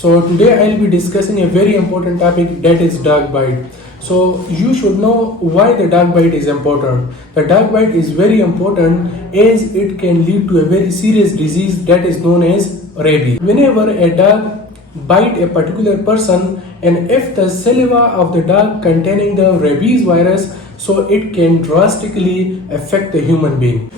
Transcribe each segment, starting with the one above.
So today I'll be discussing a very important topic, that is dog bite. So you should know why the dog bite is important. The dog bite is very important as it can lead to a very serious disease that is known as rabies. Whenever a dog bite a particular person, and if the saliva of the dog containing the rabies virus, so it can drastically affect the human being.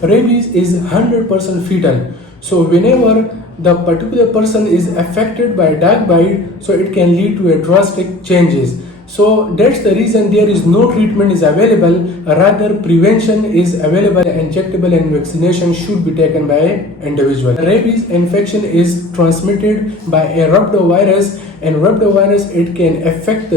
Rabies is 100% fetal. So whenever the particular person is affected by dog bite, so it can lead to a drastic changes. So that's the reason there is no treatment is available, rather prevention is available. Injectable and vaccination should be taken by an individual. Rabies infection is transmitted by a rhabdovirus, and rhabdovirus it can affect the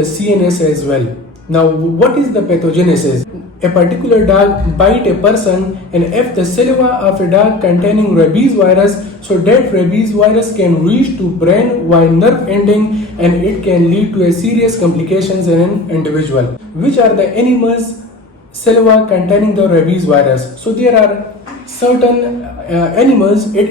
CNS as well. Now what is the pathogenesis? A particular dog bite a person, and if the saliva of a dog containing rabies virus, so that rabies virus can reach to brain via nerve ending, and it can lead to a serious complications in an individual. Which are the animals saliva containing the rabies virus? So there are certain animals. It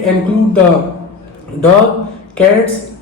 include the dog, cats,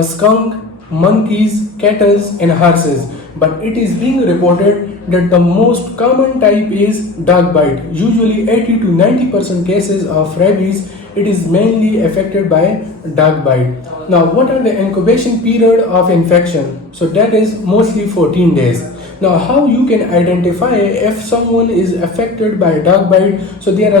skunk, monkeys, cattle and horses. But it is being reported that the most common type is dog bite. Usually 80 to 90% cases of rabies, it is mainly affected by dog bite. Now what are the incubation period of infection? So that is mostly 14 days. Now how you can identify if someone is affected by dog bite? So there are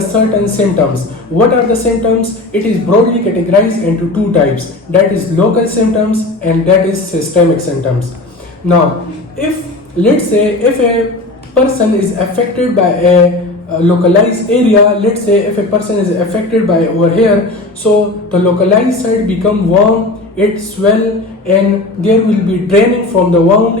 certain symptoms. What are the symptoms? It is broadly categorized into two types, that is local symptoms and that is systemic symptoms. Now if let's say if a person is affected by a localized area, let's say if a person is affected by over here, so the localized side become warm, it swell, and there will be draining from the wound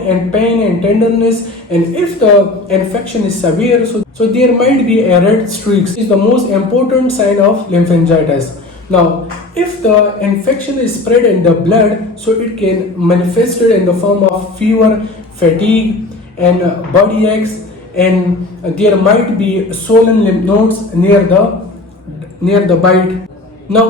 and pain and tenderness. And if the infection is severe, so there might be a red streaks. Is the most important sign of lymphangitis. Now if the infection is spread in the blood, so it can manifest in the form of fever, fatigue and body aches, and there might be swollen lymph nodes near the bite. Now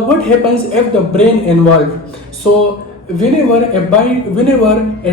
what happens if the brain involved? So whenever a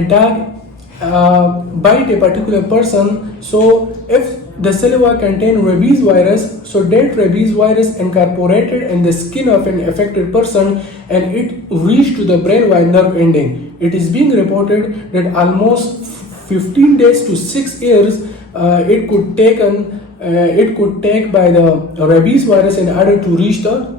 dog bite a particular person, so if the saliva contain rabies virus, so that rabies virus incorporated in the skin of an affected person and it reached to the brain via nerve ending. It is being reported that almost 15 days to 6 years it could take by the rabies virus in order to reach the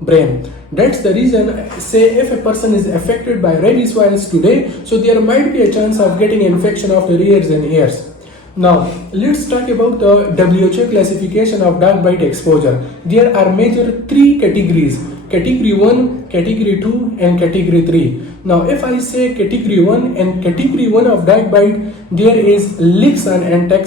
brain. That's the reason, say if a person is affected by rabies virus today, so there might be a chance of getting infection after years and years. Now let's talk about the W.H.O classification of dog bite exposure. There are major three categories: category 1, category 2 and category 3. Now if I say category 1, and category 1 of dog bite, there is licks on intact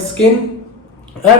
skin, or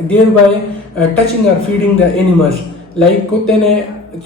thereby touching or feeding the animals. Like कुत्ते ने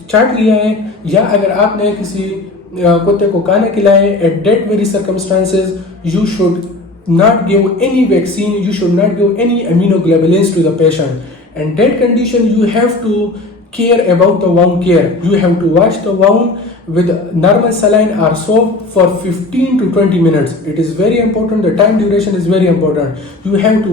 चाट लिया है, या अगर आपने किसी कुत्ते को खाना खिलाया, at that very circumstances you should not give any vaccine, you should not give any immunoglobulins to the patient. And that condition you have to care about the wound care. You have to wash the wound with normal saline or soap for 15 to 20 minutes. It is very important, the time duration is very important. You have to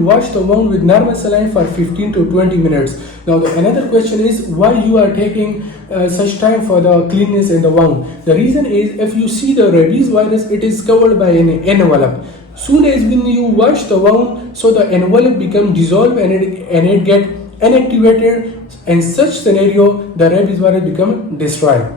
wash the wound with normal saline for 15 to 20 minutes. Now another question is why you are taking such time for the cleanness in the wound. The reason is, if you see the rabies virus, it is covered by an envelope. Soon as when you wash the wound, so the envelope become dissolved and it get inactivated. In such scenario, the rabies virus become destroyed.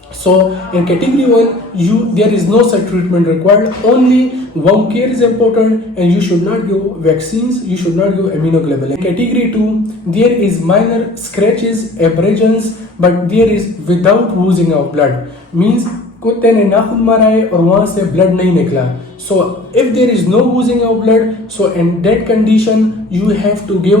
So in category 1, there is no such treatment required. Only wound care is important, and you should not give vaccines, you should not give immunoglobulin. In category 2, there is minor scratches, abrasions, but there is without oozing of blood. Means कुत्ते ने नाखून मारा है और वहां से blood नहीं निकला. So if there is no oozing of blood, so in that condition you have to give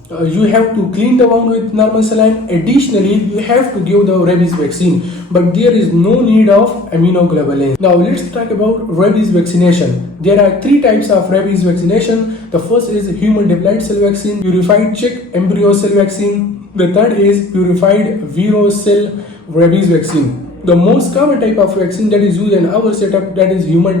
you have to clean the wound with normal saline. Additionally, you have to give the rabies vaccine, but there is no need of immunoglobulin. Now let's talk about rabies vaccination. There are three types of rabies vaccination. The first is human diploid cell vaccine, purified chick embryo cell vaccine. The third is purified vero cell rabies vaccine. The most common type of vaccine that is used in our setup, that is human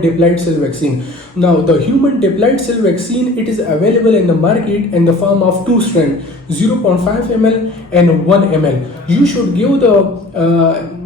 diploid cell vaccine. Now the human diploid cell vaccine, it is available in the market in the form of two strength, 0.5 ml and 1 ml. You should give the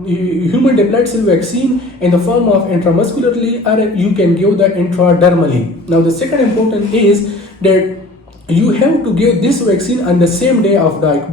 human diploid cell vaccine in the form of intramuscularly, or you can give the intradermally. Now the second important is that you have to give this vaccine on the same day of dog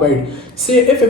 bite. Say if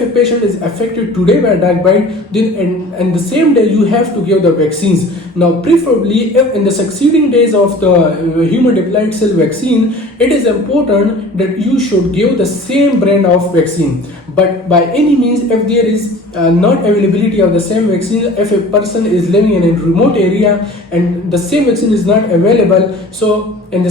a patient is affected today by dog bite, then and the same day you have to give the vaccines. Now preferably if in the succeeding days of the human diploid cell vaccine, it is important that you should give the same brand of vaccine. But by any means, if there is not availability of the same vaccine, if a person is living in a remote area and the same vaccine is not available, so in the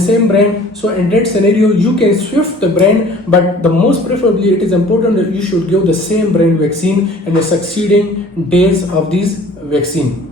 same brand, so in that scenario you can shift the brand, but the most preferably it is important that you should give the same brand vaccine in the succeeding days of this vaccine.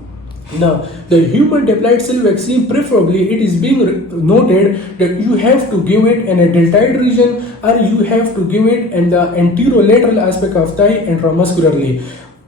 Now, the human diploid cell vaccine, preferably it is being noted that you have to give it in a deltoid region, or you have to give it in the anterolateral aspect of thigh intramuscularly.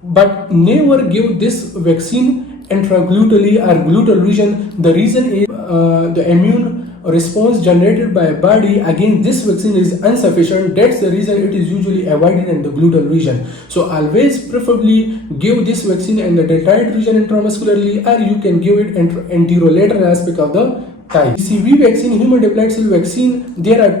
But never give this vaccine intraglutally or gluteal region. The reason is the immune response generated by body against this vaccine is insufficient. That's the reason it is usually avoided in the gluteal region. So always preferably give this vaccine in the deltoid region intramuscularly, or you can give it anterolateral aspect of the thigh. CV vaccine, human diploid cell vaccine, there are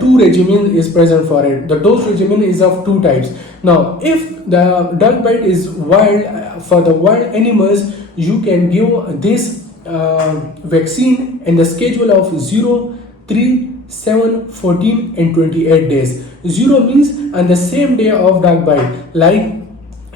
two regimens is present for it. The dose regimen is of two types. Now if the dog bite is wild, for the wild animals, you can give this vaccine in the schedule of 0, 3, 7, 14 and 28 days. 0 means on the same day of dog bite. Like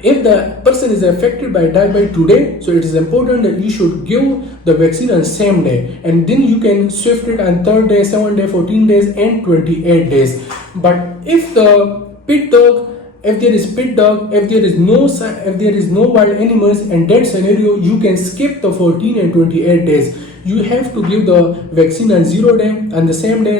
if the person is affected by dog bite today, so it is important that you should give the vaccine on same day, and then you can shift it on 3rd day, 7th day, 14 days and 28 days. But if the pit dog, if there is pit dog, if there is no wild animals, in that scenario you can skip the 14 and 28 days. You have to give the vaccine on 0 day, on the same day,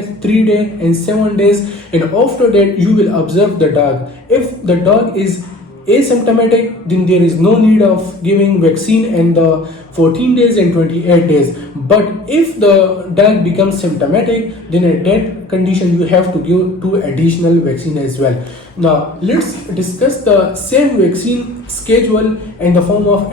3 day and 7 days, and after that you will observe the dog. If the dog is asymptomatic, then there is no need of giving vaccine in the 14 days and 28 days. But if the dog becomes symptomatic, then at that condition you have to give 2 additional vaccine as well. Now let's discuss the same vaccine schedule in the form of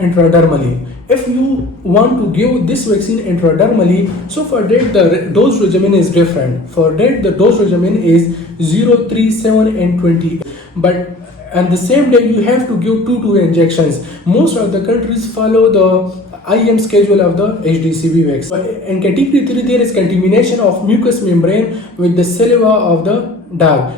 intradermally. If you want to give this vaccine intradermally, so for that the dose regimen is different. For that the dose regimen is 0, 3, 7 and 20. But on the same day you have to give 2 injections. Most of the countries follow the IM schedule of the HDCV vaccine. In category 3 there is contamination of mucous membrane with the saliva of the dog,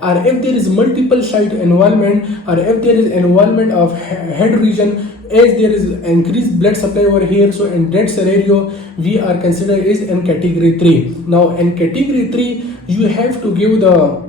or if there is multiple site involvement, or if there is involvement of head region, as there is increased blood supply over here, so in that scenario we are considered is in category 3. Now in category 3 you have to give the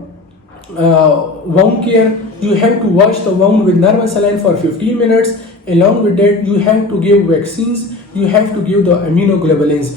wound care. You have to wash the wound with normal saline for 15 minutes. Along with that you have to give vaccines. You have to give the immunoglobulins.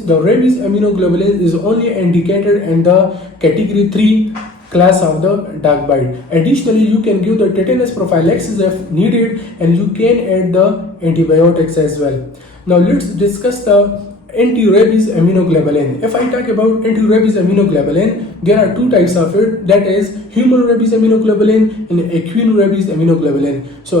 The rabies immunoglobulins is only indicated in the category 3 class of the dog bite. Additionally, you can give the tetanus prophylaxis if needed, and you can add the antibiotics as well. Now let's discuss the anti-rabies immunoglobulin. If I talk about anti-rabies immunoglobulin, there are 2 types of it, that is human rabies immunoglobulin and equine rabies immunoglobulin. So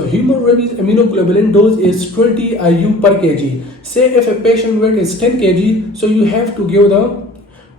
human rabies immunoglobulin dose is 20 IU per kg. Say if a patient weight is 10 kg, so you have to give the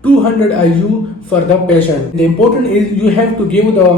200 IU for the patient. The important is you have to give the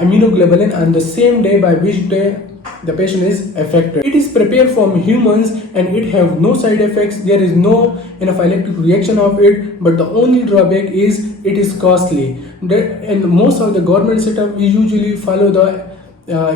immunoglobulin on the same day by which day the patient is affected. It is prepared from humans and it have no side effects. There is no anaphylactic reaction of it, but the only drawback is it is costly. In most of the government setup, we usually follow the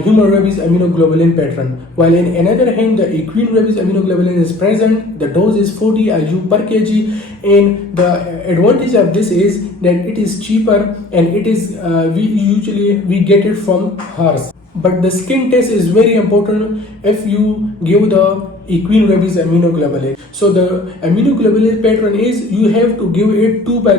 human rabies immunoglobulin pattern, while in another hand the equine rabies immunoglobulin is present. The dose is 40 IU per kg, and the advantage of this is that it is cheaper, and it is we get it from horse. But the skin test is very important if you give the equine rabies immunoglobulin. So the immunoglobulin pattern is you have to give it 2 by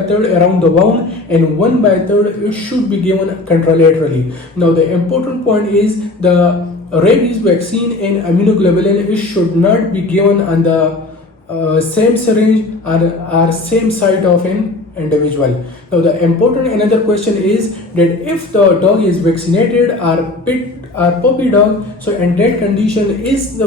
3rd around the wound and 1 by 3rd it should be given contralaterally. Now the important point is the rabies vaccine and immunoglobulin it should not be given on the same syringe or same site of an individual. Now the important another question is that if the dog is vaccinated or pit or puppy dog, so in that condition is the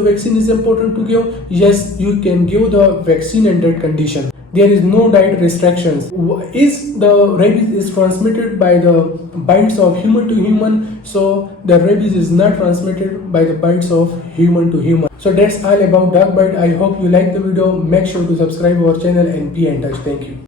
vaccine is important to give? Yes, you can give the vaccine in that condition. There is no diet restrictions. Is the rabies is transmitted by the bites of human to human? So the rabies is not transmitted by the bites of human to human. So that's all about dog bite. I hope you like the video. Make sure to subscribe our channel and be in touch. Thank you.